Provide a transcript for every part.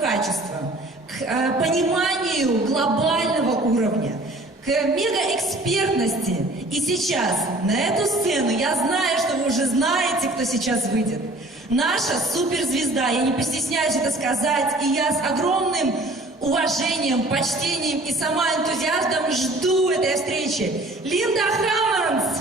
качества, к пониманию глобального уровня, к мегаэкспертности. И сейчас на эту сцену, я знаю, что вы уже знаете, кто сейчас выйдет, наша суперзвезда, я не постесняюсь это сказать, и я с огромным уважением, почтением и сама энтузиазмом жду этой встречи. Линда Хаммонз,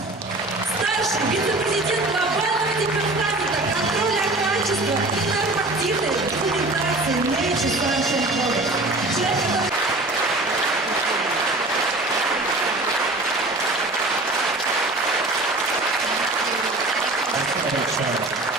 старший вице-президент глобального департамента контроля качества и нормативной документации продуктов. Человек, который...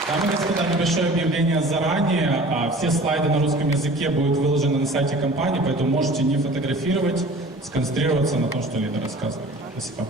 Дамы и господа, небольшое объявление заранее. Все слайды на русском языке будут выложены на сайте компании, поэтому можете не фотографировать, сконцентрироваться на том, что Лида рассказывает. Спасибо.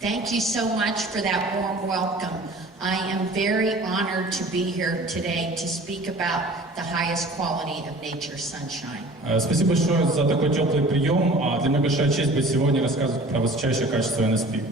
Thank you so much for that warm welcome. I am very honored to be here today to speak about the highest quality of nature's sunshine. Спасибо большое за такой теплый прием. Для меня большая честь быть сегодня и рассказывать про высочайшее качество NSP.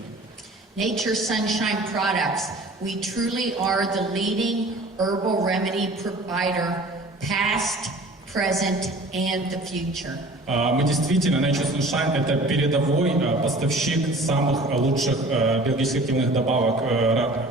Nature's Sunshine Products, we truly are the leading herbal remedy provider, past, present, and the future. Мы действительно, Nature's Sunshine, это передовой поставщик самых лучших биологически активных добавок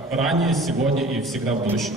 ранее, сегодня и всегда в будущем.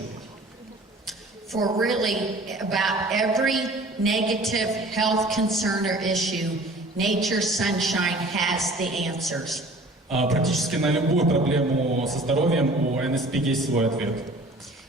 For really about every negative health concern or issue, Nature's Sunshine has the answers. Практически на любую проблему со здоровьем у NSP есть свой ответ.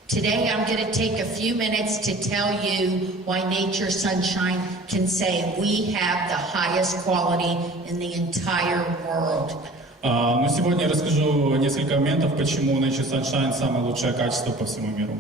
Today I'm going to take a few minutes to tell you why Nature's Sunshine can say we have the highest quality in the entire world. Но сегодня я расскажу несколько моментов, почему Nature's Sunshine самое лучшее качество по всему миру.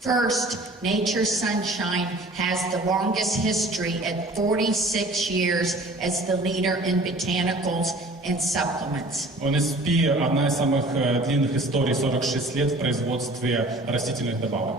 First, Nature's Sunshine has the longest history at 46 years as the leader in botanicals and supplements. NSP одна из самых длинных историй, 46 лет в производстве растительных добавок.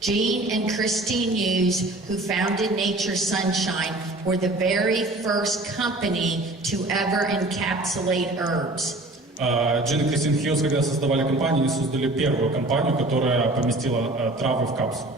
Jean and Christine Hughes, who founded Nature's Sunshine, were the very first company to ever encapsulate herbs. Джин и Кристин Хьюз, когда создавали компанию, они создали первую компанию, которая поместила травы в капсулу.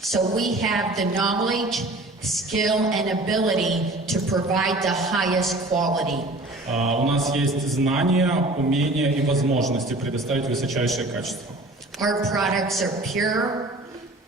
So we have the knowledge, skill, and ability to provide the highest quality. У нас есть знания, умения и возможности предоставить высочайшее качество. Our products are pure,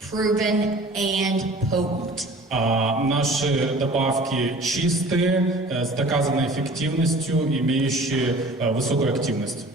proven, and potent. Наши добавки чистые, с доказанной эффективностью, имеющие высокую активность.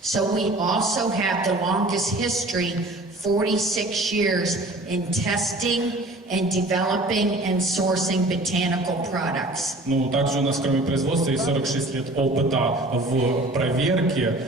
So we also have the longest history, 46 years, in testing and developing and sourcing botanical products. Ну, также у нас, кроме производства, есть 46 лет опыта в проверке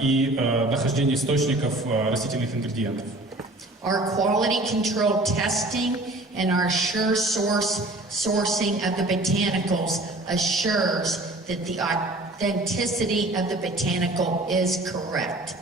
и нахождении источников растительных ингредиентов. Our quality control testing and our sure sourcing of the botanicals assures that the authenticity of the botanical is correct.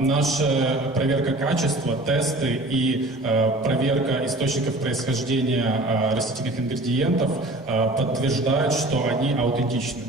Наша проверка качества, тесты и проверка источников происхождения растительных ингредиентов подтверждают, что они аутентичны.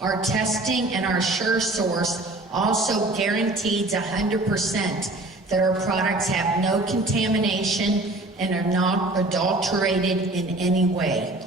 Our testing and our sure source also guarantees 100% that our products have no contamination and are not adulterated in any way.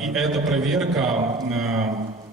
И эта проверка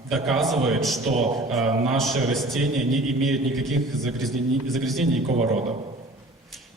доказывает, что наши растения не имеют никаких загрязнений никакого рода.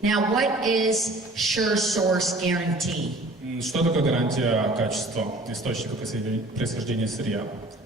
Now, what is sure source guarantee? Что такое гарантия качества источника происхождения сырья?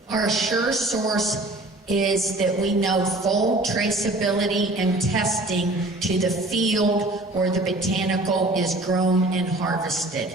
Our sure source is that we know full traceability and testing to the field where the botanical is grown and harvested.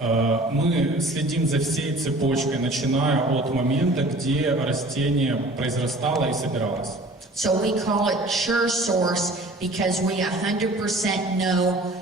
Мы следим за всей цепочкой, начиная от момента, где растение произрастало и собиралось. So we call it sure source because we 100% know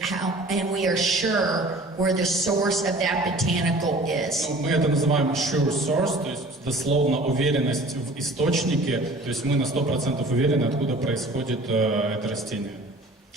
how, and we are sure where the source of that botanical is. Мы это называем sure source, то есть дословно уверенность в источнике, то есть мы на 100% уверены, откуда происходит это растение.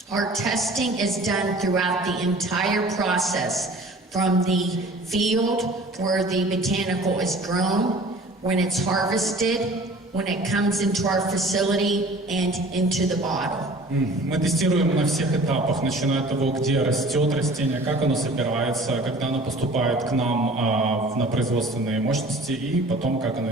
Our testing is done throughout the entire process, from the field where the botanical is grown, when it's harvested, when it comes into our facility, and into the bottle. Мы тестируем на всех этапах, начиная от того, где растет растение, как оно собирается, когда оно поступает к нам на производственные мощности и потом, как оно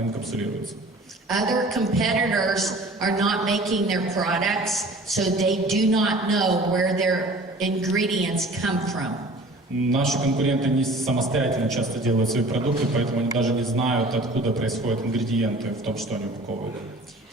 инкапсулируется. Other competitors are not making their products, so they do not know where their ingredients come from. Наши конкуренты не самостоятельно часто делают свои продукты, поэтому они даже не знают, откуда происходят ингредиенты в том, что они упаковывают.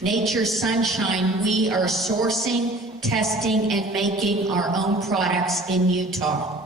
Nature Sunshine, we are sourcing, testing, and making our own products in Utah.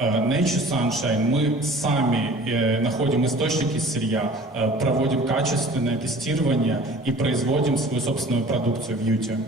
Nature Sunshine, мы сами находим источники сырья, проводим качественное тестирование и производим свою собственную продукцию в Юте.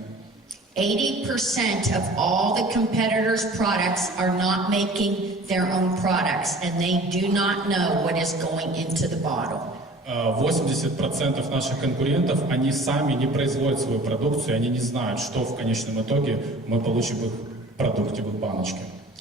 80% of all the competitors' products are not making their own products, and they do not know what is going into the bottle. 80% наших конкурентов, они сами не производят свою продукцию, они не знают, что в конечном итоге мы получим в их продукте, в их баночке.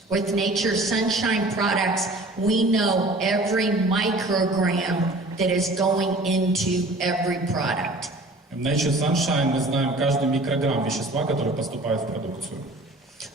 With Nature Sunshine products, we know every microgram that is going into every product. В Nature Sunshine мы знаем каждый микрограмм вещества, который поступает в продукцию.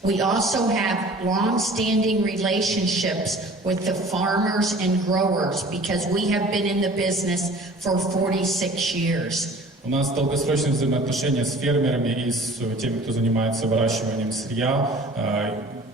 We also have long-standing relationships with the farmers and growers because we have been in the business for 46 years. У нас долгосрочные взаимоотношения с фермерами и с теми, кто занимается выращиванием сырья,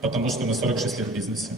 потому что мы 46 лет в бизнесе.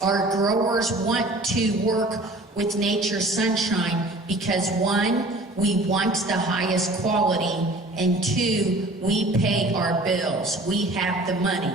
Our growers want to work with Nature Sunshine because one, we want the highest quality, and two, we pay our bills. We have the money.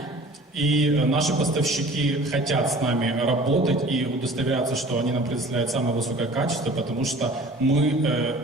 И наши поставщики хотят с нами работать и удостоверяться, что они нам предоставляют самое высокое качество, потому что мы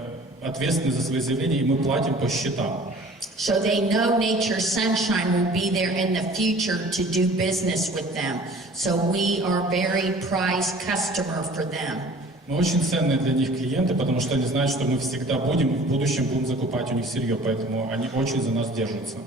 ответственны за свои заявления и мы платим по счетам. So they know Nature Sunshine will be there in the future to do business with them. So we are very prized customer for them. Мы очень ценные для них клиенты, потому что они знают, что мы всегда будем, в будущем будем закупать у них сырье, поэтому они очень за нас держатся.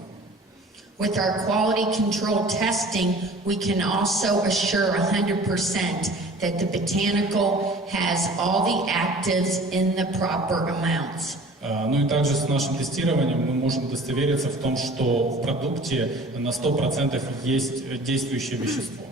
With our quality control testing, we can also assure 100% that the botanical has all the actives in the proper amounts. Ну и также с нашим тестированием мы можем удостовериться в том, что в продукте на 100% есть действующее вещество.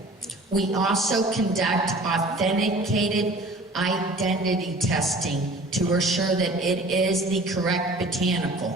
We also conduct authenticated identity testing to assure that it is the correct botanical.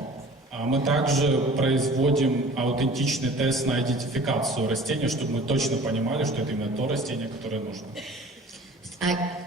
Мы также производим аутентичный тест на идентификацию растения, чтобы мы точно понимали, что это именно то растение, которое нужно.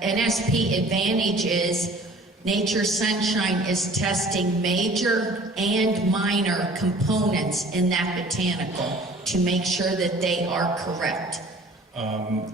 NSP advantage is Nature Sunshine is testing major and minor components in that botanical to make sure that they are correct.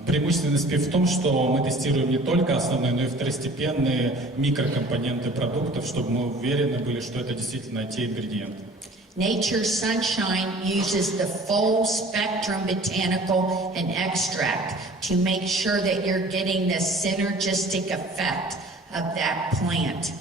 Преимущество NSP в том, что мы тестируем не только основные, но и второстепенные микрокомпоненты продуктов, чтобы мы уверены были, что это действительно те ингредиенты. Nature Sunshine uses the full spectrum botanical and extract to make sure that you're getting the synergistic effect of that plant.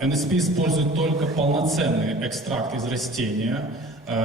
NSP использует только полноценный экстракт из растения,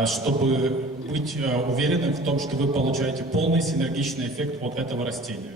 чтобы быть уверенным в том, что вы получаете полный синергичный эффект от этого растения.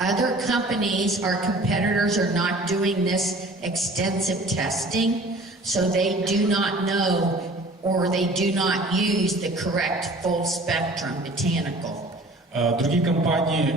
Other companies, our competitors, are not doing this extensive testing, so they do not know or they do not use the correct full spectrum botanical. Другие компании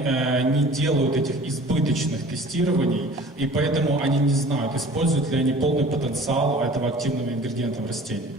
не делают этих избыточных тестирований, и поэтому они не знают, используют ли они полный потенциал этого активного ингредиента в растении.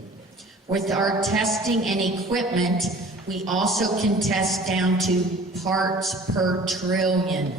With our testing and equipment, we also can test down to parts per trillion.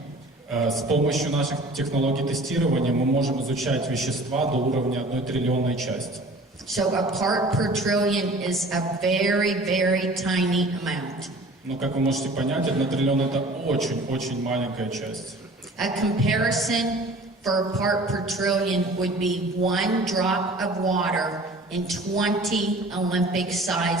С помощью наших технологий тестирования мы можем изучать вещества до уровня 1 триллионной части. So a part per trillion is a very, very tiny amount. Но, как вы можете понять, 1 триллион — это очень-очень маленькая часть. A comparison for a part per trillion would be 1 drop of water in 20 Olympic-sized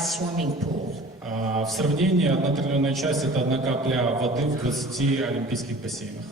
swimming pool. В сравнении 1 триллионная часть — это 1 капля воды в 20 олимпийских бассейнах.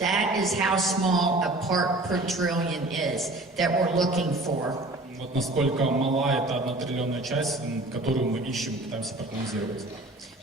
That is how small a part per trillion is that we're looking for. Вот насколько мала эта 1 триллионная часть, которую мы ищем, пытаемся проанализировать.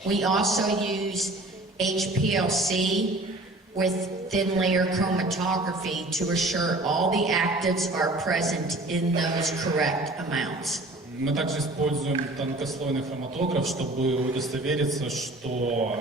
We also use HPLC with thin layer chromatography to assure all the actives are present in those correct amounts. Мы также используем тонкослойный хроматограф, чтобы удостовериться, что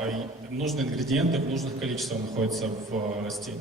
нужные ингредиенты в нужных количествах находятся в растении.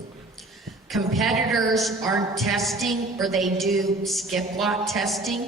Competitors aren't testing, or they do skip lot testing.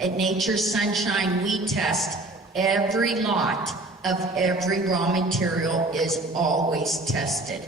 At Nature's Sunshine, we test every lot of every raw material is always tested.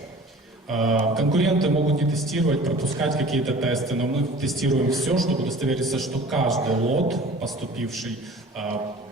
Конкуренты могут не тестировать, пропускать какие-то тесты, но мы тестируем все, чтобы удостовериться, что каждый лот, поступивший,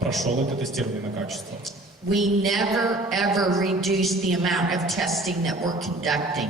прошел это тестирование на качество. We never ever reduce the amount of testing that we're conducting.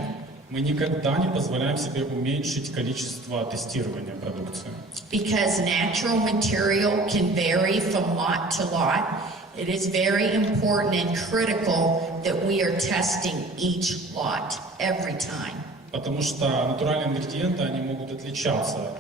Мы никогда не позволяем себе уменьшить количество тестирования продукции. Because natural material can vary from lot to lot, it is very important and critical that we are testing each lot every time. Потому что натуральные ингредиенты, они могут отличаться,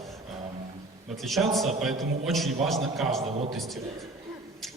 поэтому очень важно каждый лот тестировать.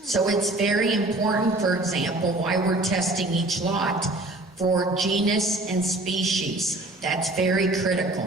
So it's very important, for example, why we're testing each lot for genus and species. That's very critical.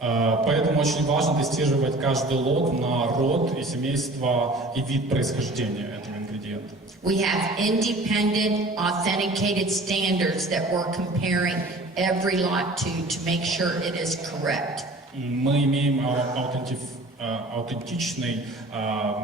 Поэтому очень важно тестировать каждый лот на род и семейство и вид происхождения этого ингредиента. We have independent, authenticated standards that we're comparing every lot to make sure it is correct. Мы имеем аутентичный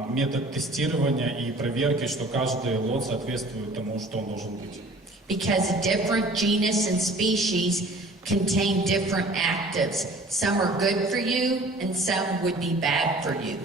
метод тестирования и проверки, что каждый лот соответствует тому, что он должен быть. Because different genus and species contain different actives. Some are good for you and some would be bad for you.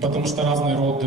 Потому что разные роды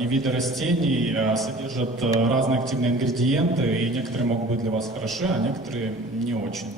и виды растений содержат разные активные ингредиенты, и некоторые могут быть для вас хороши, а некоторые не очень.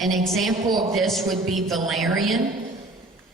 An example of this would be valerian.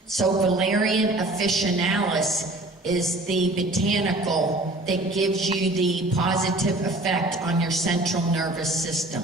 So valerian officinalis is the botanical that gives you the positive effect on your central nervous system.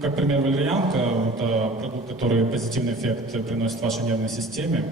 Как пример, валерьянка – это продукт, который позитивный эффект приносит вашей нервной системе.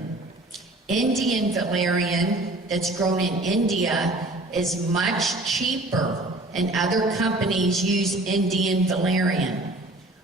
Indian valerian that's grown in India is much cheaper, and other companies use Indian valerian.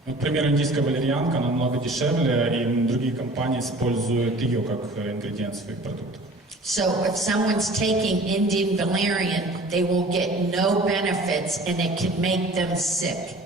Например, индийская валерьянка намного дешевле, и другие компании используют ее как ингредиент в своих продуктах. So if someone's taking Indian valerian, they will get no benefits, and it can make them sick.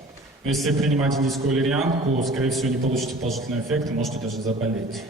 Если принимать индийскую валерьянку, скорее всего, не получите положительный эффект, и можете даже заболеть.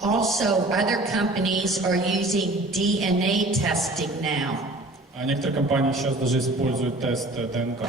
Also, other companies are using DNA testing now. А некоторые компании сейчас даже используют тест ДНК.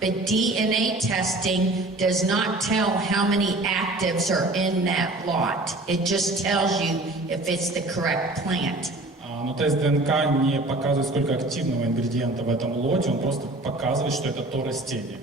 But DNA testing does not tell how many actives are in that lot. It just tells you if it's the correct plant. Но тест ДНК не показывает, сколько активного ингредиента в этом лоте, он просто показывает, что это то растение.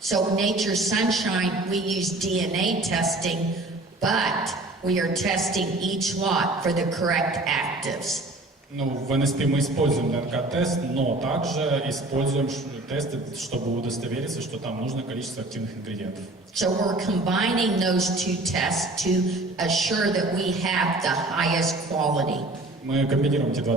So in Nature's Sunshine, we use DNA testing, but we are testing each lot for the correct actives. Ну, в NSP мы используем ДНК-тест, но также используем тесты, чтобы удостовериться, что там нужное количество активных ингредиентов. So we're combining those two tests to assure that we have the highest quality. Мы комбинируем эти два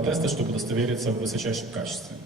теста, чтобы удостовериться в высочайшем качестве.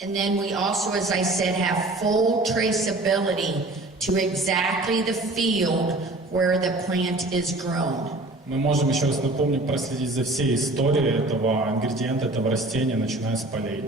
And then we also, as I said, have full traceability to exactly the field where the plant is grown. Мы можем, еще раз напомню, проследить за всей историей этого ингредиента, этого растения, начиная с полей.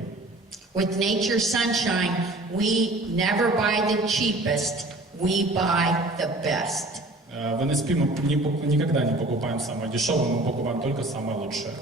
With Nature's Sunshine, we never buy the cheapest, we buy the best. В NSP мы никогда не покупаем самое дешевое, мы покупаем только самое лучшее.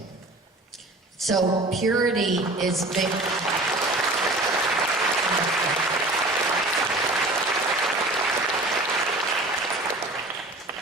So purity is big.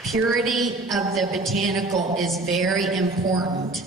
Purity of the botanical is very important.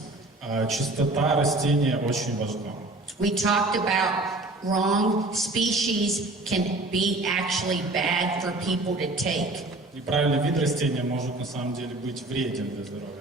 Чистота растения очень важна. We talked about wrong species can be actually bad for people to take. Неправильный вид растения может на самом деле быть вреден для здоровья.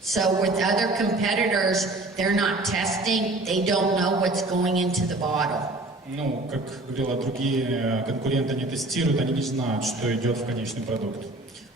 So with other competitors, they're not testing, they don't know what's going into the bottle. Ну, как говорила, другие конкуренты не тестируют, они не знают, что идет в конечный продукт.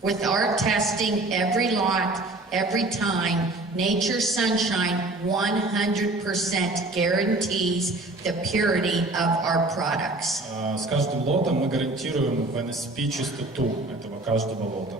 With our testing, every lot, every time, Nature's Sunshine 100% guarantees the purity of our products. С каждым лотом мы гарантируем в NSP чистоту этого каждого лота.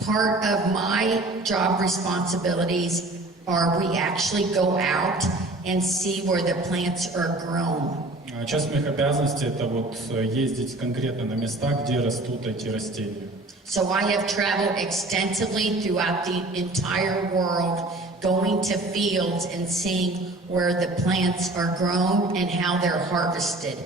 Part of my job responsibilities are we actually go out and see where the plants are grown. Часть моих обязанностей это вот ездить конкретно на места, где растут эти растения. So I have traveled extensively throughout the entire world, going to fields and seeing where the plants are grown and how they're harvested.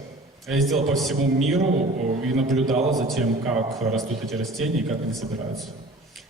Я ездил по всему миру и наблюдала за тем, как растут эти растения и как они собираются.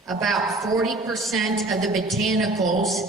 About 40% of the botanicals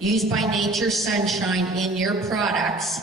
used by Nature Sunshine in your products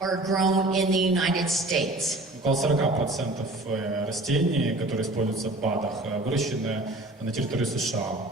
are grown in the United States. Около 40% растений, которые используются в БАДах, выращены на территории США.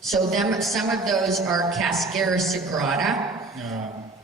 So some of those are Cascara sagrada,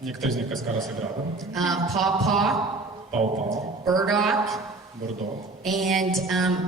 Некоторые из них Каскара Саграда, pawpaw, пау-пау, burdock, бурдо, and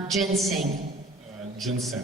ginseng. джинсен.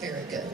Very good.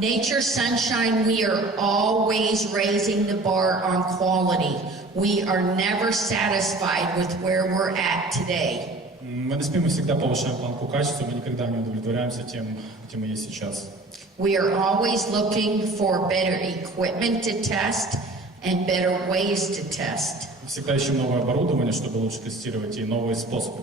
Nature Sunshine, we are always raising the bar on quality. We are never satisfied with where we're at today. В NSP мы всегда повышаем планку качества, мы никогда не удовлетворяемся тем, где мы есть сейчас. We are always looking for better equipment to test and better ways to test. Всегда ищем новое оборудование, чтобы лучше тестировать, и новые способы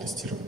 тестирования.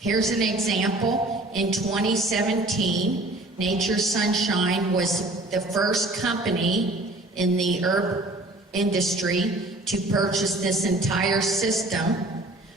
Here's an example. In 2017, Nature Sunshine was the first company in the herb industry to purchase this entire system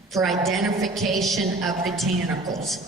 for identification of botanicals.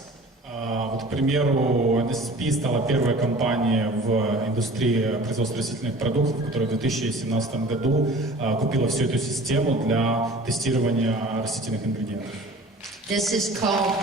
Вот, к примеру, NSP стала первой компанией в индустрии производства растительных продуктов, которая в 2017 году купила всю эту систему для тестирования растительных ингредиентов. This is called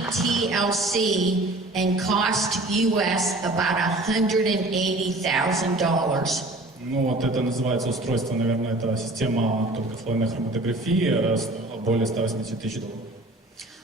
HPTLC and cost US about $180,000. Ну вот это называется устройство, наверное, это система тонкослойной хроматографии, более $180 тысяч.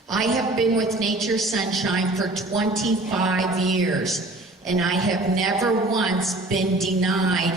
I have been with Nature Sunshine for 25 years, and I have never once been denied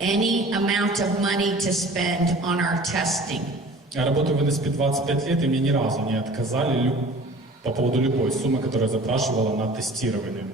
any amount of money to spend on our testing. Я работаю в NSP 25 лет, и мне ни разу не отказали по поводу любой суммы, которую я запрашивала на тестирование.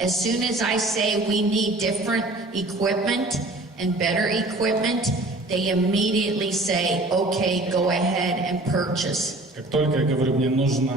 As soon as I say we need different equipment and better equipment, they immediately say, okay, go ahead and purchase. Как только я говорю, мне нужно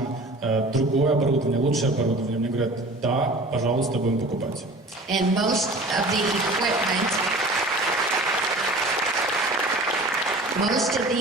другое оборудование, лучшее оборудование, мне говорят, да, пожалуйста, будем покупать. And most of the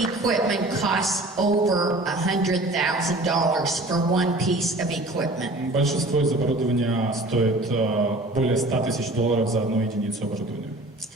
equipment costs over $100,000 for one piece of equipment. Большинство из оборудования стоит более $100 тысяч за одну единицу оборудования.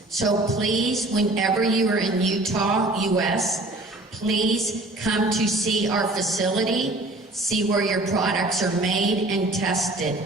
So please, whenever you are in Utah, US, please come to see our facility, see where your products are made and tested.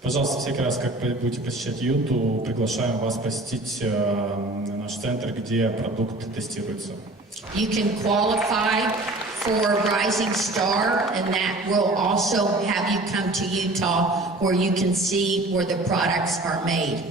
Пожалуйста, всякий раз, как будете посещать Юту, приглашаем вас посетить наш центр, где продукт тестируется. You can qualify for Rising Star, and that will also have you come to Utah where you can see where the products are made.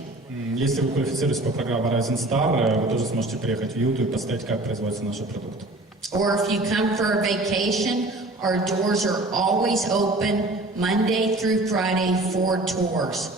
Если вы квалифицируетесь по программе Rising Star, вы тоже сможете приехать в Юту и посмотреть, как производятся наши продукты. Or if you come for a vacation, our doors are always open Monday through Friday for tours.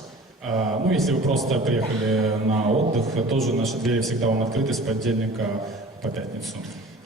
Ну, если вы просто приехали на отдых, тоже наши двери всегда вам открыты с понедельника по пятницу.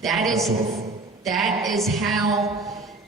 That is how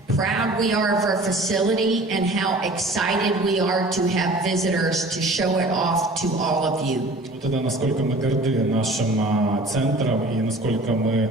proud we are of our facility and how excited we are to have visitors to show it off to all of you. Вот это насколько мы горды нашим центром и насколько мы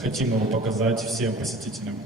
хотим его показать всем посетителям.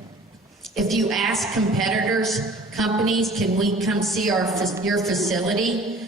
If you ask companies, can we come see your facility?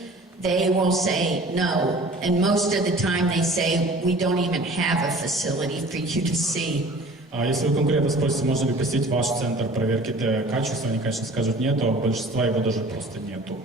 They will say no. And most of the time they say, we don't even have a facility for you to see. Если вы конкретно спросите, можно ли посетить ваш центр проверки качества, они, конечно, скажут нет, а большинства его даже просто нету.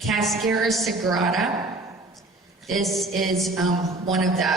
Cascara sagrada. This is one of the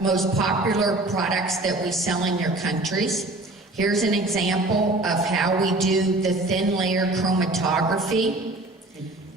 most popular products that we sell in your countries. Here's an example of how we do the thin layer chromatography.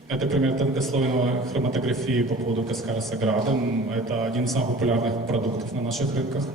Это пример тонкослойной хроматографии по поводу Cascara sagrada. Это один из самых популярных продуктов на наших рынках.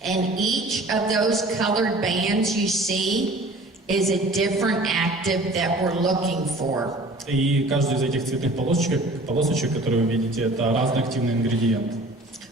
And each of those colored bands you see is a different active that we're looking for. И каждый из этих цветных полосочек, которые вы видите, это разный активный ингредиент.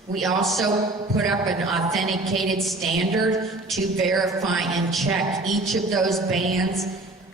We also put up an authenticated standard to verify and check each of those bands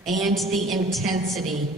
and the intensity.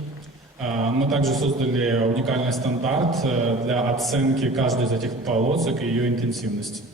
Мы также создали уникальный стандарт для оценки каждой из этих полосок и ее интенсивности.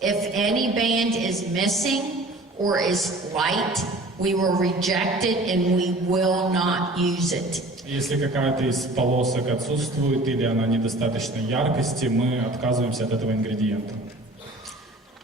If any band is missing or is light, we will reject it and we will not use it. Если какая-то из полосок отсутствует или она недостаточной яркости, мы отказываемся от этого ингредиента.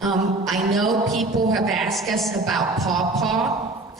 I know people have asked us about pawpaw,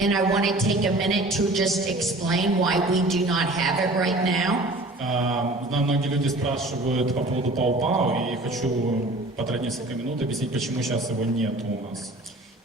and I want to take a minute to just explain why we do not have it right now. Знаю, многие люди спрашивают по поводу пау-пау, и хочу потратить несколько минут объяснить, почему сейчас его нет у нас.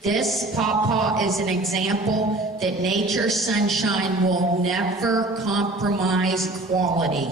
This pawpaw is an example that nature sunshine will never compromise quality.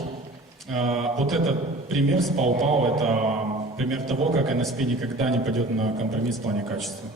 Вот этот пример с пау-пау, это пример того, как NSP никогда не пойдет на компромисс в плане качества.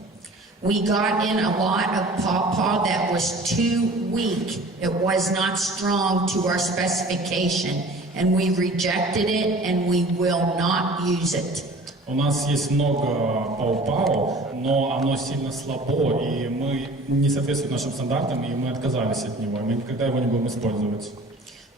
We got in a lot of pawpaw that was too weak. It was not strong to our specification, and we rejected it and we will not use it. У нас есть много пау-пау, но оно сильно слабо, и мы не соответствует нашим стандартам, и мы отказались от него, и мы никогда его не будем использовать.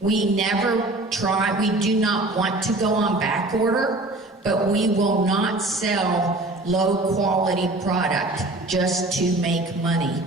We do not want to go on back order, but we will not sell low quality product just to make money.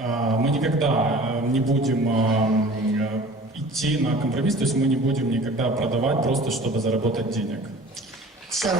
Мы никогда не будем идти на компромисс, то есть мы не будем никогда продавать просто, чтобы заработать денег. So,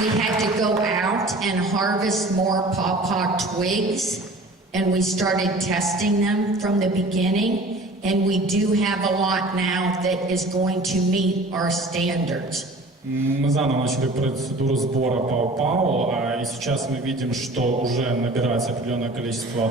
we had to go out and harvest more pawpaw twigs, and we started testing them from the beginning, and we do have a lot now that is going to meet our standards. Мы заново начали процедуру сбора пау-пау, и сейчас мы видим, что уже набирается определенное количество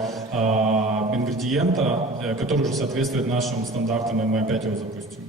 ингредиента, который уже соответствует нашим стандартам, и мы опять его запустим.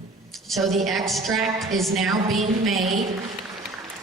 So the extract is now being made,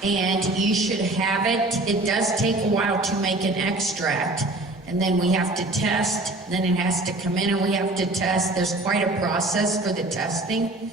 and you should have it. It does take a while to make an extract, and then we have to test, then it has to come in and we have to test. There's quite a process for the testing,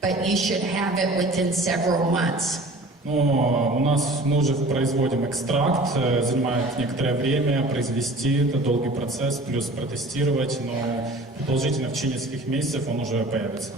but you should have it within several months. Ну, мы уже производим экстракт, занимает некоторое время произвести, это долгий процесс, плюс протестировать, но предположительно в течение нескольких месяцев он уже появится.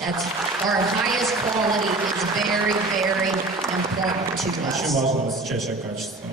That's our highest quality is very, very important to Очень us. важно высочайшее качество.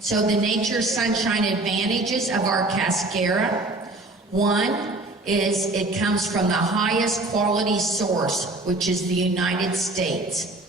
So the nature sunshine advantages of our cascara, one is it comes from the highest quality source, which is the United States.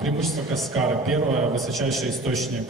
Преимущество каскары. Первое, высочайший источник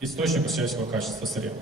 высочайшего качества сырья.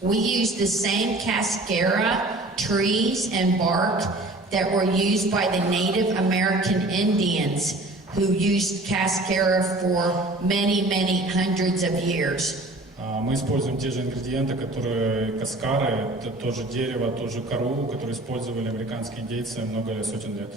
We use the same cascara trees and bark that were used by the Native American Indians who used cascara for many, many hundreds of years. Мы используем те же ингредиенты, которые каскары, это тоже дерево, тоже кору, которые использовали американские индейцы много сотен лет.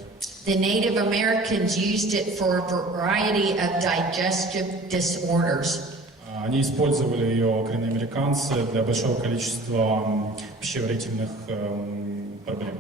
The Native Americans used it for a variety of digestive disorders. Они использовали ее, коренные американцы, для большого количества пищеварительных проблем.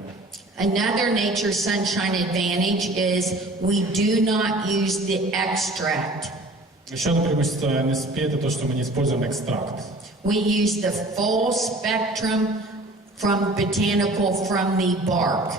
Another nature sunshine advantage is we do not use the extract. Еще одно преимущество NSP это то, что мы не используем экстракт. We use the full spectrum from botanical from the bark.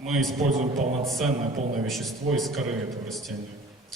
Мы используем полное вещество из коры этого растения.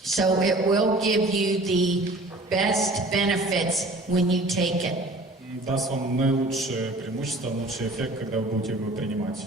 So it will give you the best benefits when you take it. Даст вам наилучшее преимущество, наилучший эффект, когда вы будете его принимать.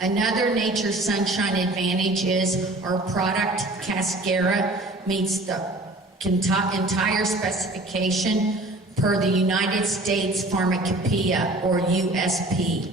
Another nature sunshine advantage is our product cascara meets the entire specification per the United States Pharmacopoeia or USP.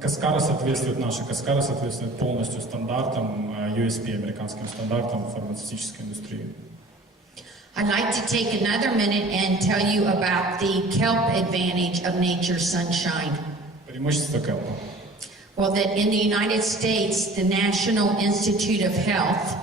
Каскара соответствует полностью стандартам USP, американским стандартам фармацевтической индустрии. I'd like to take another minute and tell you about the kelp advantage of nature sunshine. Преимущество келпа. Well, that in the United States, the National Institute of Health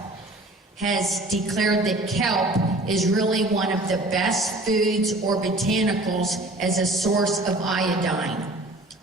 has declared that kelp is really one of the best foods or botanicals as a source of iodine.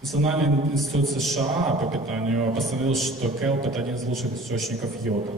Национальный институт США по питанию постановил, что келп – это один из лучших источников йода.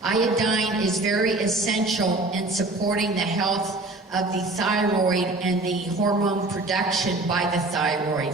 Iodine is very essential in supporting the health of the thyroid and the hormone production by the thyroid.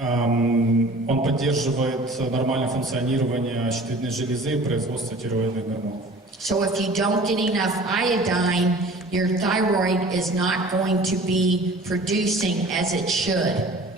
Он поддерживает нормальное функционирование щитовидной железы и производство тиреоидных гормонов. So if you don't get enough iodine, your thyroid is not going to be producing as it should.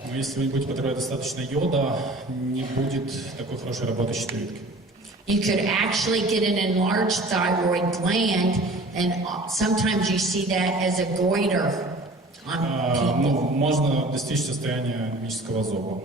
Но если вы не будете потреблять достаточно йода, не будет такой хорошей работы щитовидки. You could actually get an enlarged thyroid gland, and sometimes you see that as a goiter on people. Можно достичь состояния анемического зоба.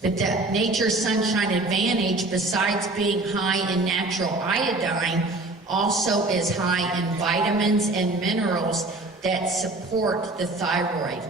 But the Nature Sunshine Advantage, besides being high in natural iodine, also is high in vitamins and minerals that support the thyroid.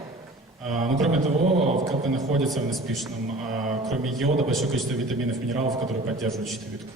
Но кроме того, в келпе находится в NSP-шном, кроме йода, большое количество витаминов и минералов, которые поддерживают щитовидку.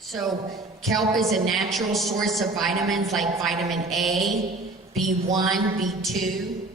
So kelp is a natural source of vitamins like vitamin A, B1, B2,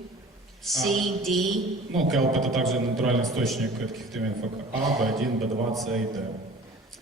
C, D. Ну, келп это также натуральный источник таких витаминов, как А, B1, B2, С и Д.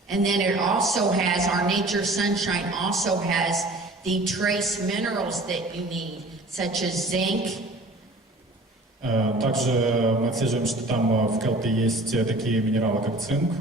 And then it also has, our Nature Sunshine also has the trace minerals that you need, such as zinc. Также мы отслеживаем, что там в келпе есть такие минералы, как цинк,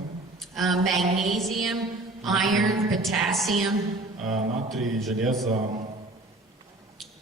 Magnesium, iron, potassium. натрий, железо.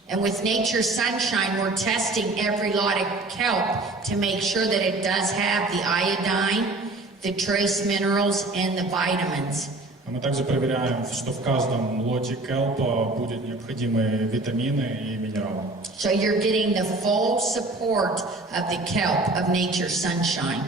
And with Nature Sunshine, we're testing every lot of kelp to make sure that it does have the iodine, the trace minerals, and the vitamins. Мы также проверяем, что в каждом лоте келпа будут необходимые витамины и минералы. So you're getting the full support of the kelp of Nature Sunshine.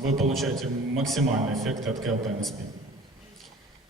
Вы получаете максимальный эффект от келпа NSP.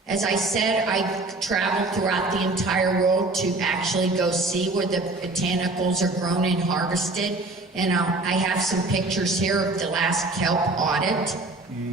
As I said, I traveled throughout the entire world to actually go see where the botanicals are grown and harvested. And I have some pictures here of the last kelp audit.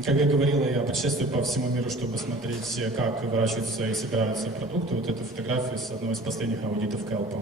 Как я говорила, я путешествую по всему миру, чтобы смотреть, как выращиваются и собираются продукты. Вот это фотографии с одного из последних аудитов келпа.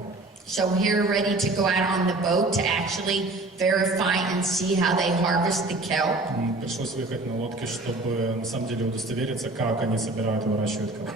So here, ready to go out on the boat to actually verify and see how they harvest the kelp. Пришлось выехать на лодке, чтобы на самом деле удостовериться, как они собирают и выращивают келп.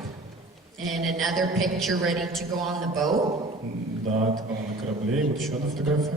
And another picture ready to go on the boat. Да, это было на корабле. И вот еще одна фотография.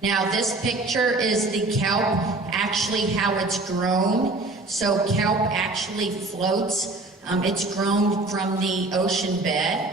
Now this picture is the kelp, actually how it's grown. So kelp actually floats. It's grown from the ocean bed,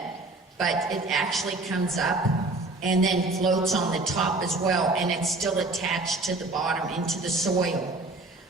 but it actually comes up and then floats on the top as well, and it's still attached to the bottom into the soil.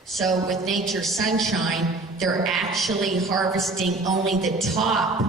So with Nature Sunshine, they're actually harvesting only the top,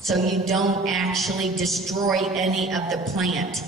so you don't actually destroy any of the plant.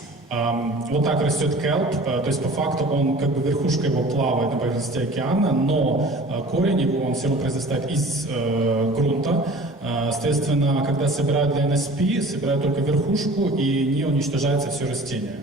Вот так растет келп, то есть по факту он, как бы верхушка его плавает на поверхности океана, но корень его, он все равно произрастает из грунта. Соответственно, когда собирают для NSP, собирают только верхушку и не уничтожается все растение.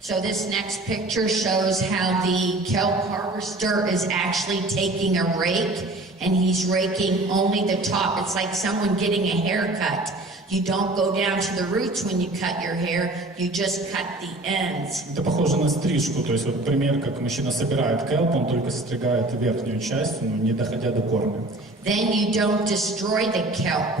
So this next picture shows how the kelp harvester is actually taking a rake, and he's raking only the top. It's like someone getting a haircut. You don't go down to the roots when you cut your hair, you just cut the ends. Это похоже на стрижку, то есть вот пример, как мужчина собирает келп, он только состригает верхнюю часть, но не доходя до корня. Then you don't destroy the kelp.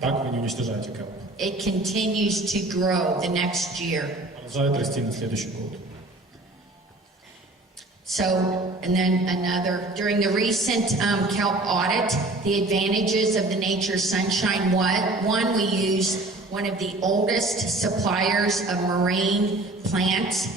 Так вы не уничтожаете келп. It continues to grow the next year. Продолжает расти на следующий год. So, and then another, during the recent kelp audit, the advantages of the Nature Sunshine, one, we use one of the oldest suppliers of marine plants,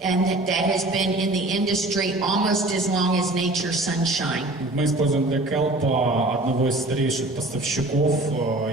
and that has been in the industry almost as long as Nature Sunshine. Мы используем для келпа одного из старейших поставщиков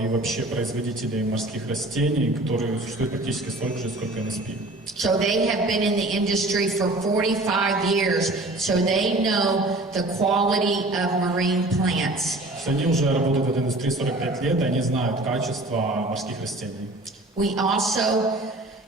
и вообще производителей морских растений, которые существуют практически столько же, сколько NSP. So they have been in the industry for 45 years, so they know the quality of marine plants. Они уже работают в этой индустрии 45 лет, и они знают качество морских растений. We also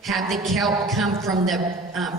have the kelp come from the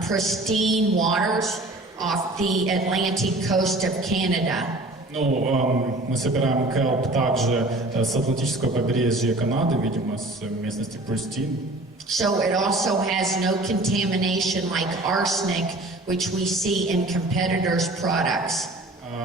pristine waters off the Atlantic coast of Canada. Ну, мы собираем kelp также с Атлантического побережья Канады, видимо, с местности Престин. So it also has no contamination like arsenic, which we see in competitors' products.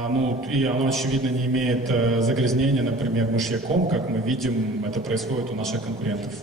Ну, и оно, очевидно, не имеет загрязнения, например, мышьяком, как мы видим, это происходит у наших конкурентов.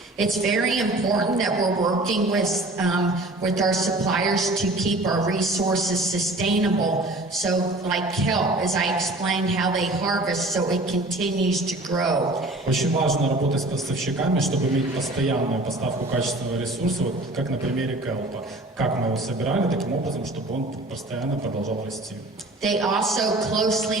It's very important that we're working with our suppliers to keep our resources sustainable. So, like kelp, as I explained, how they harvest, so it continues to grow. Очень важно работать с поставщиками, чтобы иметь постоянную поставку качественного ресурса, вот как на примере келпа. Как мы его собирали, таким образом, чтобы он постоянно продолжал расти. They also closely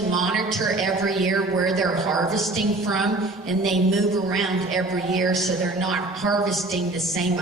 monitor every year where they're harvesting from, and they move around every year, so they're not harvesting the same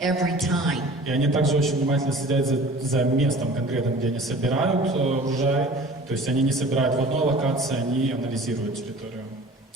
every time. И они также очень внимательно следят за местом конкретным, где они собирают урожай. То есть они не собирают в одной локации, они анализируют территорию.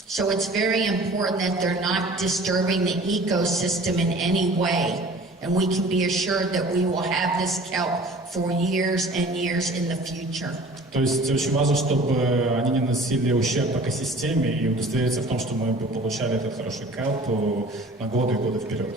So it's very important that they're not disturbing the ecosystem in any way. And we can be assured that we will have this kelp for years and years in the future. То есть очень важно, чтобы они не наносили ущерб экосистеме и удостовериться в том, что мы бы получали этот хороший kelp на годы и годы вперед.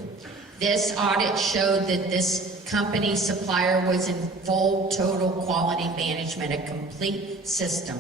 This audit showed that this company supplier was in full total quality management, a complete system.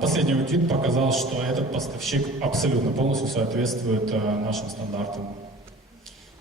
Последний аудит показал, что этот поставщик абсолютно полностью соответствует нашим стандартам.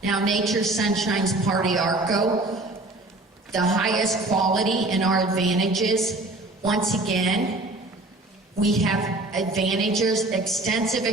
Now, Nature's Sunshine's Party Arco, the highest quality and our advantages. Once again, we have advantages, extensive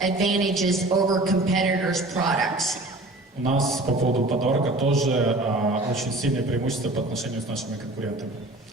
advantages over competitors' products. У нас по поводу подарка тоже очень сильное преимущество по отношению с нашими конкурентами.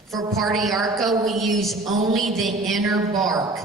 For Party Arco, we use only the inner bark.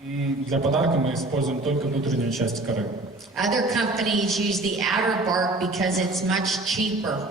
Для подарка мы используем только внутреннюю часть коры. Other companies use the outer bark because it's much cheaper.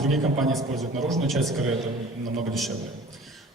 Другие компании используют наружную часть коры, это намного дешевле.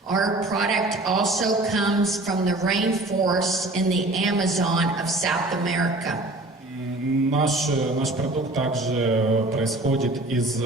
Our product also comes from the rainforests in the Amazon of South America. Наш продукт также происходит из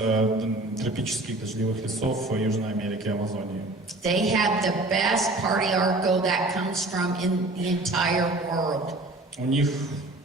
тропических дождливых лесов Южной Америки и Амазонии. They have the best Party Arco that comes from in the entire world. У них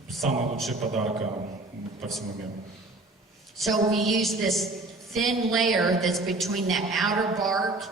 самый лучший подарок по всему миру. So we use this thin layer that's between the outer bark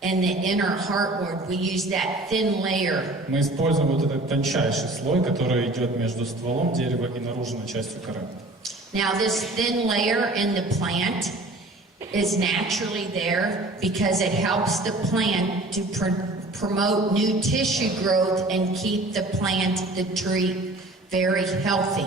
and the inner heartwood. We use that thin layer. Мы используем вот этот тончайший слой, который идет между стволом дерева и наружной частью коры. Now this thin layer in the plant is naturally there because it helps the plant to promote new tissue growth and keep the plant, the tree, very healthy.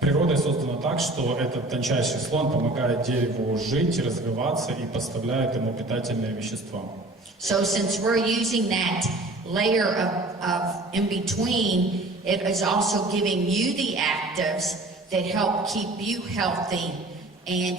Природой создано так, что этот тончайший слой помогает дереву жить, развиваться и поставляет ему питательные вещества. So since we're using that layer of in between, it is also giving you the actives that help keep you healthy and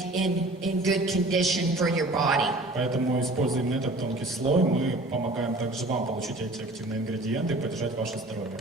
in good condition for your body. Поэтому, используя именно этот тонкий слой, мы помогаем также вам получить эти активные ингредиенты и поддержать ваше здоровье.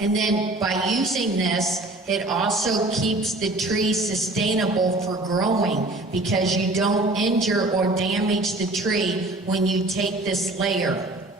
And then by using this, it also keeps the tree sustainable for growing because you don't injure or damage the tree when you take this layer.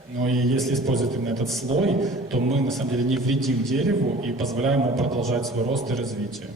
Но и если использовать именно этот слой, то мы на самом деле не вредим дереву и позволяем ему продолжать свой рост и развитие.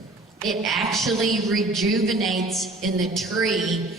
It actually rejuvenates in the tree,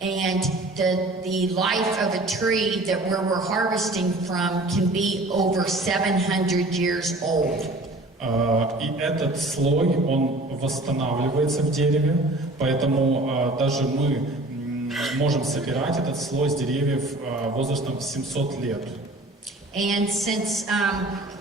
and the life of a tree that where we're harvesting from can be over 700 years old. И этот слой, он восстанавливается в дереве, поэтому даже мы можем собирать этот слой с деревьев возрастом 700 лет. And since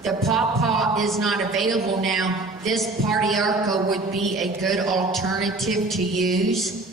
the pawpaw is not available now, this Party Arco would be a good alternative to use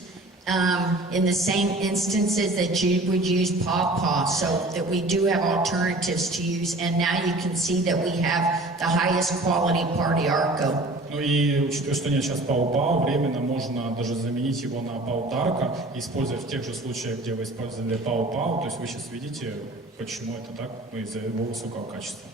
in the same instances that you would use pawpaw. So that we do have alternatives to use, and now you can see that we have the highest quality Party Arco. Ну и учитывая, что нет сейчас пау-пау, временно можно даже заменить его на пау-тарка, используя в тех же случаях, где вы использовали пау-пау. То есть вы сейчас видите, почему это так, из-за его высокого качества.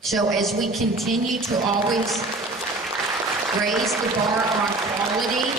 So as we continue to always raise the bar on quality,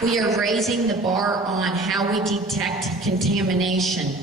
we are raising the bar on how we detect contamination.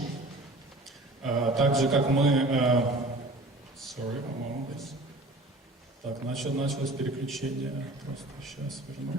Также как мы... Sorry, a moment, please. Так, началось переключение. Просто сейчас верну.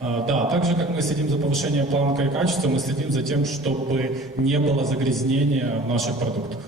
Да, так же, как мы следим за повышением планки качества, мы следим за тем, чтобы не было загрязнения в наших продуктах.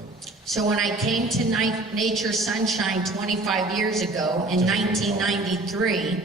So when I came to Nature Sunshine 25 years ago, in 1993,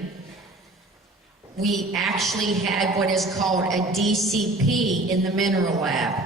we actually had what is called a DCP in the mineral lab.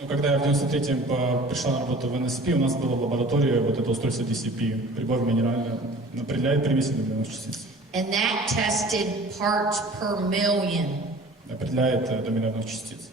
Но когда я в 93-м пришла на работу в NSP, у нас была в лаборатории вот это устройство DCP, прибор минеральный, определяет примеси доминовых частиц. And that tested parts per million. Определяет доминовых частиц.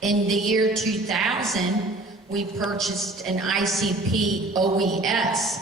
In the year 2000, we purchased an ICP OES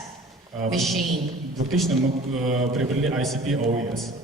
machine. В 2000-м мы приобрели ICP OES.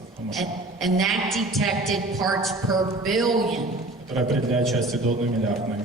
And that detected parts per billion. Которая определяет части до 1 миллиардной.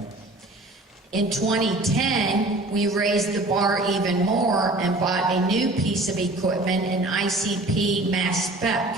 In 2010, we raised the bar even more and bought a new piece of equipment, an ICP mass spec.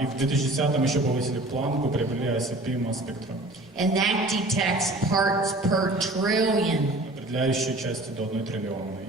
И в 2010-м еще повысили планку, приобрели ICP mass spectrum. And that detects parts per trillion. Определяющие части до 1 триллионной.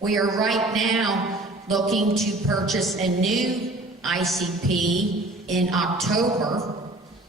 We are right now looking to purchase a new ICP in October.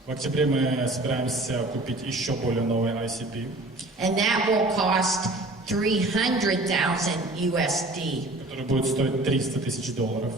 В октябре мы собираемся купить еще более новый ICP. And that will cost $300,000 USD. Который будет стоить $300,000.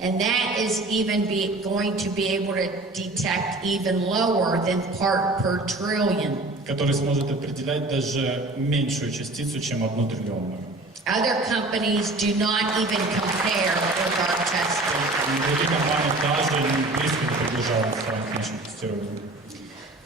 And that is even going to be able to detect even lower than part per trillion. Который сможет определять даже меньшую частицу, чем 1 триллионную. Other companies do not even compare with our testing. Другие компании даже близко не приближаются к нашему тестированию.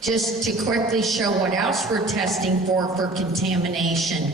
Just to quickly show what else we're testing for contamination.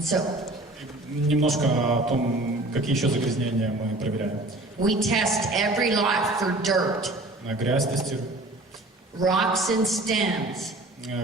So, Немножко о том, какие еще загрязнения мы проверяем. we test every lot for dirt, На грязь тестируем, rocks and stems,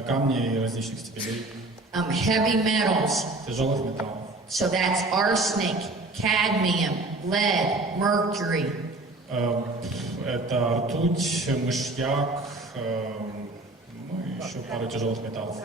камни и различных степеней, heavy metals. тяжелых металлов. So that's arsenic, cadmium, lead, mercury. Это ртуть, мышьяк, ну и еще пару тяжелых металлов.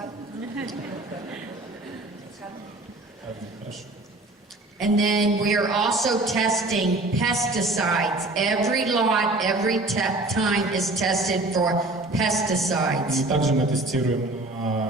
Хорошо. And then we are also testing pesticides. Every lot, every time is tested for pesticides. И также мы тестируем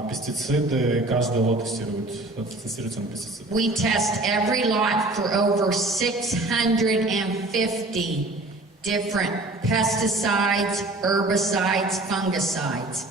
пестициды, каждый лот тестируется на пестициды. We test every lot for over 650 different pesticides, herbicides, fungicides.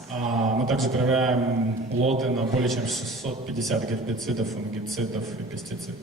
Мы также проверяем лоты на более чем 650 гербицидов, фунгицидов и пестицидов.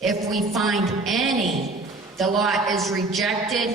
If we find any, the lot is rejected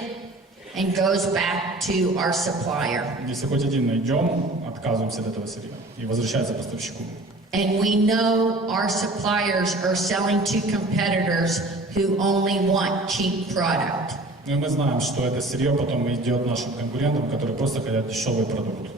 and goes back to our supplier. Если хоть один найдем, отказываемся от этого сырья и возвращается поставщику. And we know our suppliers are selling to competitors who only want cheap product. Ну и мы знаем, что это сырье потом идет нашим конкурентам, которые просто хотят дешевый продукт.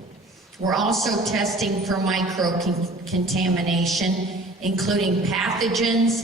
We're also testing for micro-contamination, including pathogens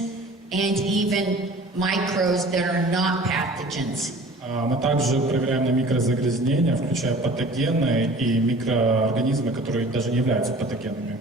and even microbes that are not pathogens. Мы также проверяем на микрозагрязнения, включая патогены и микроорганизмы, которые даже не являются патогенами.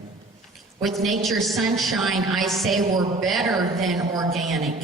With Nature Sunshine, I say we're better than organic.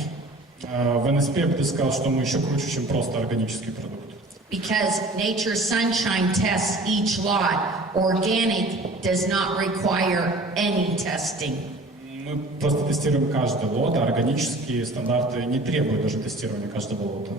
В NSP я бы сказал, что мы еще круче, чем просто органический продукт. Because Nature Sunshine tests each lot, organic does not require any testing. Мы просто тестируем каждый лот, а органические стандарты не требуют даже тестирования каждого лота.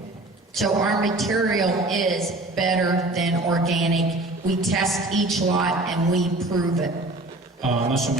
So our material is better than organic. We test each lot and we prove it. Наше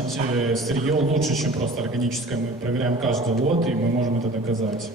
сырье лучше, чем просто органическое. Мы проверяем каждый лот, и мы можем это доказать.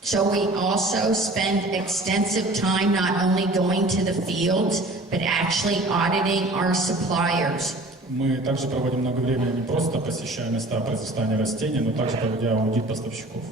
So we also spend extensive time not only going to the fields, but actually auditing our suppliers. Мы также проводим много времени не просто посещая места производства растений, но также проводя аудит поставщиков.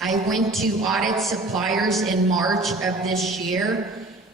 I went to audit suppliers in March of this year,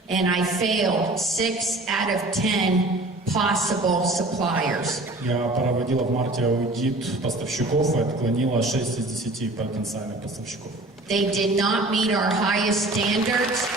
and I failed 6 out of 10 possible suppliers. Я проводила в марте аудит поставщиков и отклонила 6 из 10 потенциальных поставщиков. They did not meet our highest standards,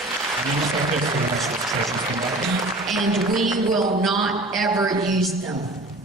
Они не соответствовали нашим высочайшим стандартам. and we will not ever use them.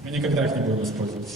Мы никогда их не будем использовать.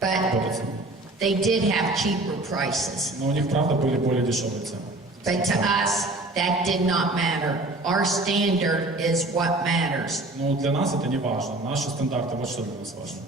работать с ними. they did have cheaper prices. Но у них, правда, были более дешевые цены. But to us, that did not matter. Our standard is what matters. Но для нас это не важно. Наши стандарты, вот что для нас важно.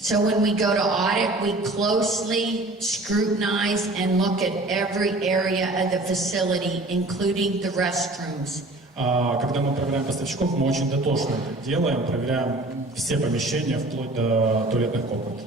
So when we go to audit, we closely scrutinize and look at every area of the facility, including the restrooms. Когда мы проверяем поставщиков, мы очень дотошно это делаем, проверяем все помещения, вплоть до туалетных комнат.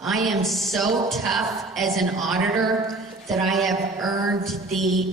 I am so tough as an auditor that I have earned the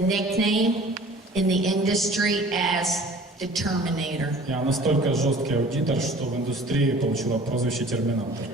nickname in the industry as the Terminator. Я настолько жесткий аудитор, что в индустрии получила прозвище Терминатор.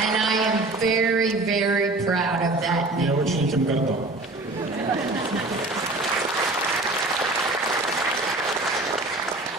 And I am very, very proud of that Я nickname. очень этим горда.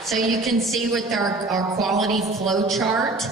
So you can see with our quality flow chart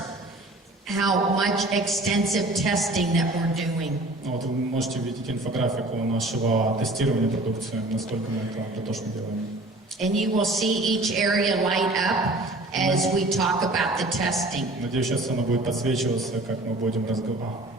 how much extensive testing that we're doing. Вот вы можете видеть инфографику нашего тестирования продукции, насколько мы это дотошно делаем. And you will see each area light up as we talk about the testing. Надеюсь, сейчас оно будет подсвечиваться, как мы будем разговаривать.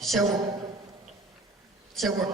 So we're,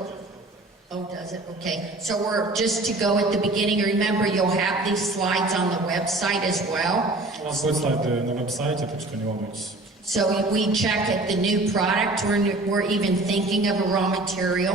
oh, does it? Okay. So we're just to go at the beginning. Remember, you'll have these slides on the website as well. У нас будут слайды на веб-сайте, так что не волнуйтесь. So we check at the new product. We're even thinking of a raw material.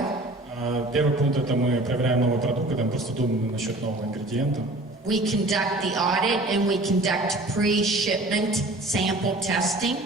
Первый пункт — это мы проверяем новый продукт, когда мы просто думаем насчет нового ингредиента. We conduct the audit and we conduct pre-shipment sample testing.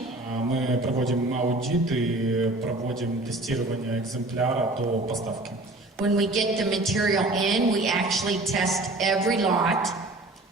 Мы проводим аудит и проводим тестирование экземпляра до поставки. When we get the material in, we actually test every lot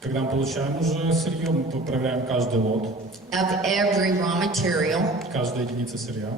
Когда мы получаем уже сырье, мы проверяем каждый лот, of every raw material. каждая единица сырья.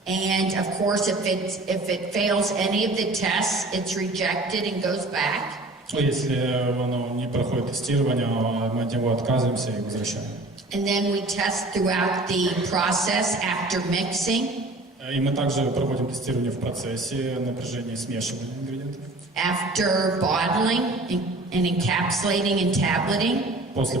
And of course, if it fails any of the tests, it's rejected and goes back. Если оно не проходит тестирование, мы от него отказываемся и возвращаем. And then we test throughout the process after mixing, И мы также проводим тестирование в процессе напряжения смешивания ингредиентов. after bottling and encapsulating and tableting. После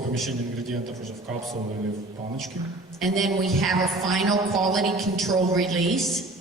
помещения ингредиентов уже в капсулу или в баночки. And then we have a final quality control release.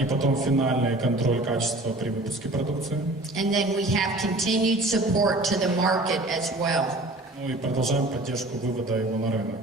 И потом финальный контроль качества при выпуске продукции. And then we have continued support to the market as well. Ну и продолжаем поддержку вывода его на рынок.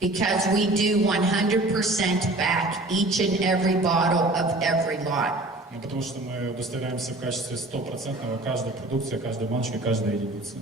Because we do 100% back each and every bottle of every lot. Ну, потому что мы удостоверяемся в качестве 100% каждой продукции, каждой баночки, каждой единицы.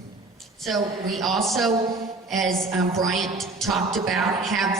So we also, as Bryant talked about, have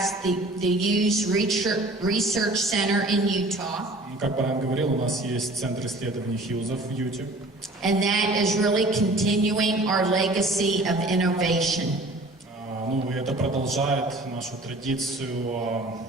the Hughes Research Center in Utah. Как Брайан говорил, у нас есть центр исследований Хьюза в Юте. And that is really continuing our legacy of innovation. Ну, и это продолжает нашу традицию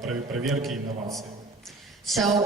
проверки и инноваций. So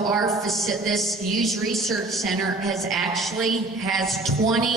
this Hughes Research Center has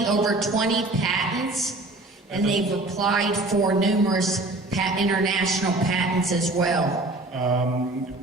over 20 patents, and they've applied for numerous international patents as well.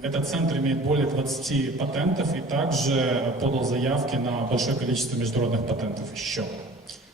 Этот центр имеет более 20 патентов и также подал заявки на большое количество международных патентов еще.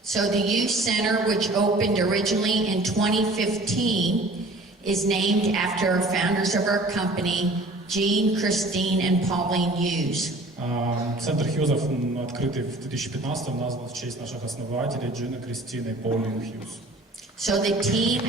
So the Hughes Center, which opened originally in 2015, is named after founders of our company, Jean, Christine, and Pauline Hughes. Центр Хьюзов, открытый в 2015, назван в честь наших основателей Джина, Кристины и Паулин Хьюз. So the team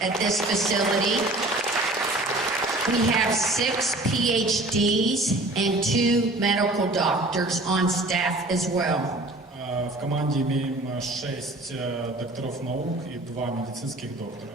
at this facility, we have 6 PhDs and 2 medical doctors on staff as well. В команде имеем 6 докторов наук и 2 медицинских доктора.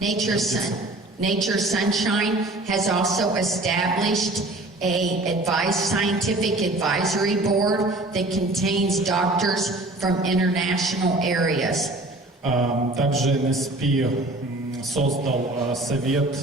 Nature Sunshine has also established a scientific advisory board that contains doctors from international areas. Также NSP создал совет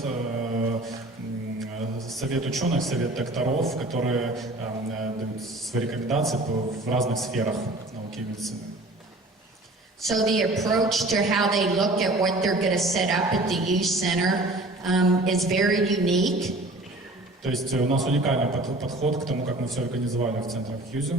ученых, совет докторов, которые дают свои рекомендации в разных сферах науки и медицины. So the approach to how they look at what they're going to set up at the Hughes Center is very unique. То есть у нас уникальный подход к тому, как мы все организовали в центре Хьюзе.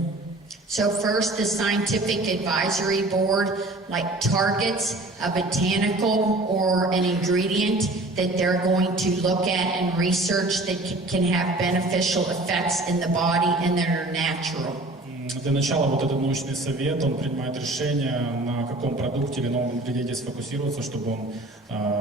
So first, the scientific advisory board targets a botanical or an ingredient that they're going to look at and research that can have beneficial effects in the body and that are natural. Для начала вот этот научный совет, он принимает решение, на каком продукте или новом ингредиенте сфокусироваться, чтобы он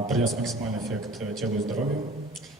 принес максимальный эффект телу и здоровью.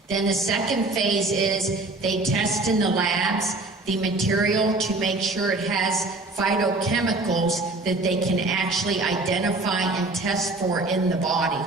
Then the second phase is they test in the labs the material to make sure it has phytochemicals that they can actually identify and test for in the body.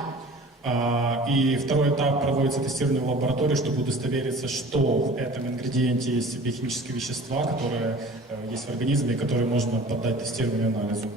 И второй этап проводится тестирование в лаборатории, чтобы удостовериться, что в этом ингредиенте есть биохимические вещества, которые есть в организме, которые можно поддать тестированию и анализу.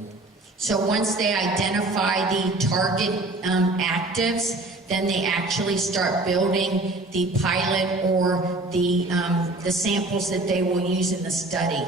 So once they identify the target actives, then they actually start building the pilot or the samples that they will use in the study.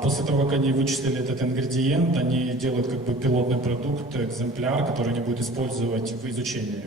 После того, как они вычислили этот ингредиент, они делают как бы пилотный продукт, экземпляр, который они будут использовать в изучении.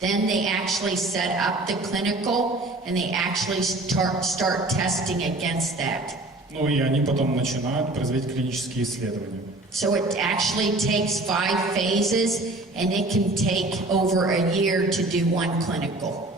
Then they actually set up the clinical and they actually start testing against that. Ну и они потом начинают производить клинические исследования. So it actually takes 5 phases and it can take over a year to do one clinical.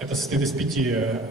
Это состоит из 5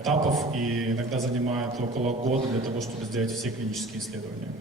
этапов и иногда занимает около года для того, чтобы сделать все клинические исследования.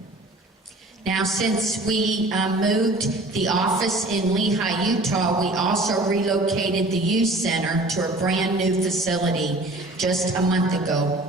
Now, since we moved the office in Lehi, Utah, we also relocated the youth center to a brand new facility just a month ago.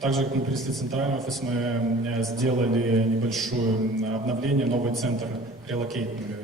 Также, как мы перенесли центральный офис, мы сделали небольшое обновление, новый центр релокейтинга,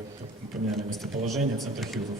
поменяли местоположение, центр Хьюзов.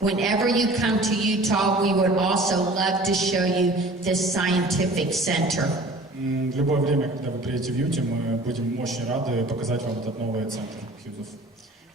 Whenever you come to Utah, we would also love to show you this scientific center. В любое время, когда вы приедете в Юте, мы будем очень рады показать вам этот новый центр Хьюзов.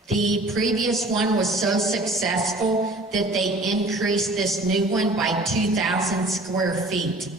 The previous one was so successful that they increased this new one by 2,000 square feet.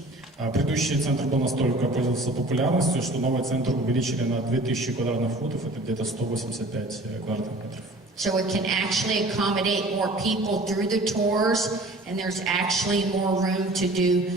Предыдущий центр был настолько пользовался популярностью, что новый центр увеличили на 2000 квадратных футов, это где-то 185 квадратных метров. So it can actually accommodate more people through the tours, and there's actually more room to do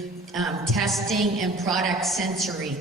testing and product sensory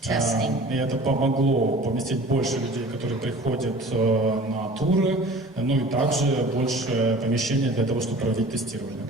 testing. И это помогло поместить больше людей, которые приходят на туры, ну и также больше помещений для того, чтобы проводить тестирование.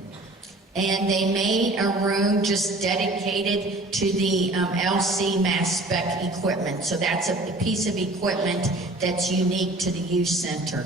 And they made a room just dedicated to the LC mass spec equipment. So that's a piece of equipment that's unique to the youth center.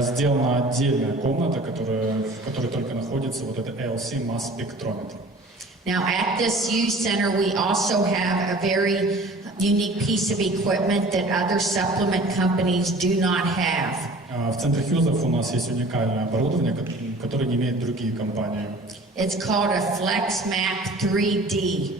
Сделана отдельная комната, в которой только находится вот это LC масс спектрометр. Now at this youth center we also have a very unique piece of equipment that other supplement companies do not have. В центре Хьюзов у нас есть уникальное оборудование, которое не имеют другие компании. It's called a FlexMap 3D.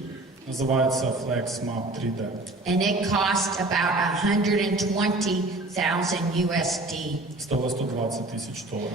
Называется FlexMap 3D. And it cost about $120,000 USD. Стоило $120,000.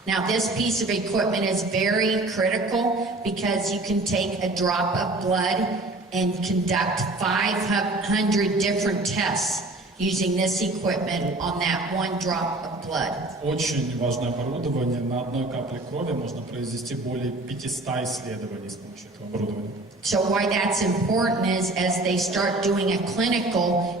Now this piece of equipment is very critical because you can take a drop of blood and conduct 500 different tests using this equipment on that one drop of blood. Очень важное оборудование. На одной капле крови можно произвести более 500 исследований с помощью этого оборудования. So why that's important is as they start doing a clinical,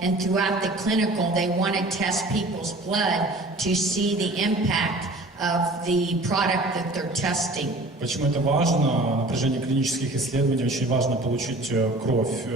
and throughout the clinical they want to test people's blood to see the impact of the product that they're testing. Почему это важно? На протяжении клинических исследований очень важно получить кровь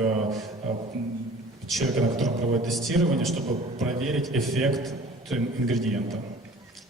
человека, на котором проводят тестирование, чтобы проверить эффект ингредиента.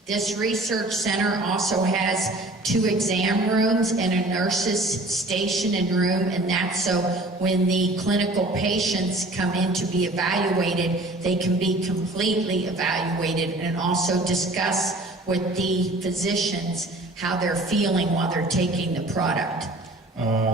This research center also has 2 exam rooms and a nurse's station and room, and that's so when the clinical patients come in to be evaluated, they can be completely evaluated and also discuss with the physicians how they're feeling while they're taking the product.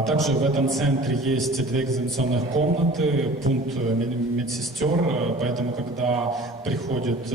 Также в этом центре есть 2 экзаменационных комнаты, пункт медсестер, поэтому когда приходят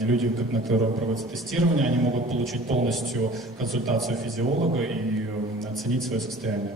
люди, на которых проводится тестирование, они могут получить полностью консультацию физиолога и оценить свое состояние.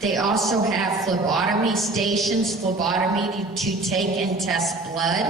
They also have phlebotomy stations, phlebotomy to take and test blood.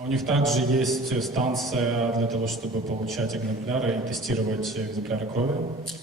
У них также есть станция для того, чтобы получать экземпляры и тестировать экземпляры крови.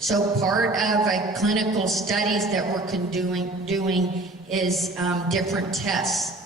So part of a clinical studies that we're doing is different tests.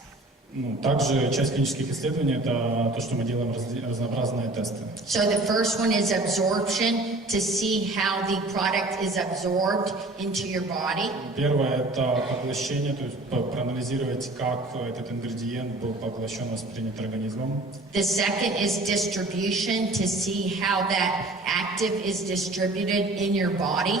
Ну, также часть клинических исследований – это то, что мы делаем разнообразные тесты. So the first one is absorption, to see how the product is absorbed into your body. Первое – это поглощение, то есть проанализировать, как этот ингредиент был поглощен, воспринят организмом. The second is distribution, to see how that active is distributed in your body.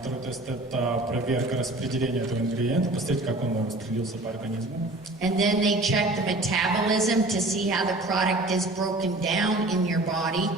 Второй тест – это проверка распределения этого ингредиента, посмотреть, как он распределился по организму. And then they check the metabolism to see how the product is broken down in your body.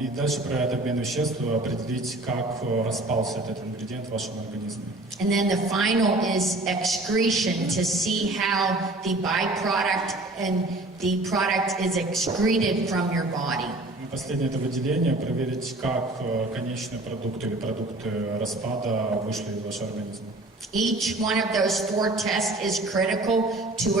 И дальше проверять обмен веществ, определить, как распался этот ингредиент в вашем организме. And then the final is excretion, to see how the byproduct and the product is excreted from your body. Последнее – это выделение, проверить, как конечный продукт или продукты распада вышли из вашего организма. Each one of those 4 tests is critical to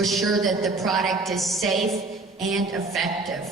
assure that the product is safe and effective.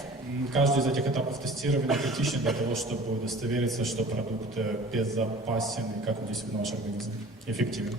Каждый из этих этапов тестирования критичен для того, чтобы удостовериться, что продукт безопасен и как он действует на ваш организм, эффективен.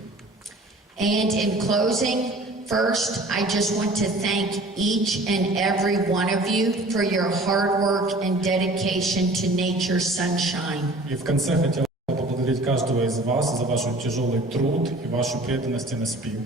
And in closing, first, I just want to thank each and every one of you for your hard work and dedication to nature's sunshine. И в конце хотел поблагодарить каждого из вас за ваш тяжелый труд и вашу преданность NSP.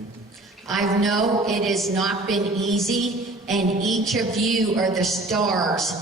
I know it has not been easy, and each of you are the stars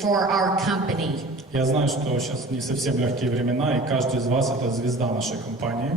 for our company. Я знаю, что сейчас не совсем легкие времена, и каждый из вас – это звезда нашей компании.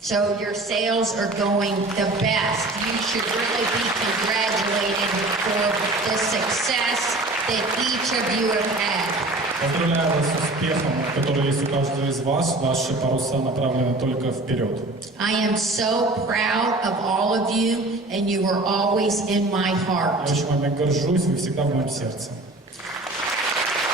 So your sales are going the best. You should really be congratulated for the success that each of you have had. Поздравляю вас с успехом, который есть у каждого из вас. Ваши паруса направлены только вперед. I am so proud of all of you, and you are always in my heart. Я очень вами горжусь, вы всегда в моем сердце.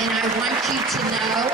And I want you to know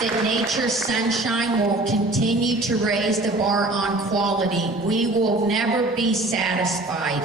that nature's sunshine will continue to raise the bar on quality. We will never be satisfied.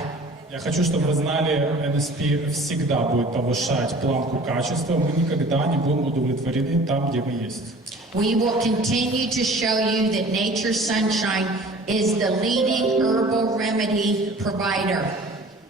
Я хочу, чтобы вы знали, NSP всегда будет повышать планку качества. Мы никогда не будем удовлетворены там, где мы есть. We will continue to show you that nature's sunshine is the leading herbal remedy provider.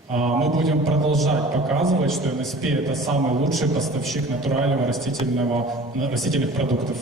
Мы будем продолжать показывать, что NSP – это самый лучший поставщик натурального растительных продуктов.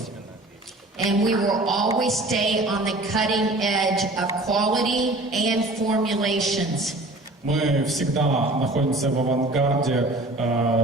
And we will always stay on the cutting edge of quality and formulations. Мы всегда находимся в авангарде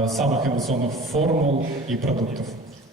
самых инновационных формул и продуктов.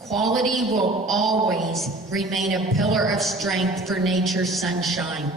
Quality will always remain a pillar of strength for nature's sunshine.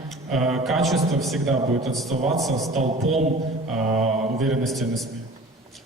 Качество всегда будет оставаться столпом уверенности NSP.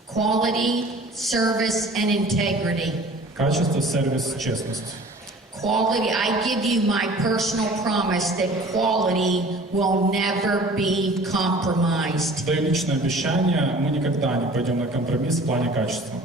Quality, service, and integrity. Качество, сервис, честность. Quality, I give you my personal promise that quality will never be compromised. Даю личное обещание, мы никогда не пойдем на компромисс в плане качества.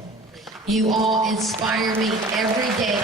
You all inspire me every day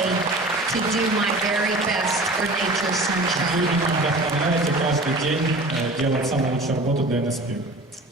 to do my very best for nature's sunshine. Вы меня вдохновляете каждый день делать самую лучшую работу для NSP.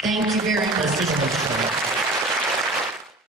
Thank you very much. Спасибо большое.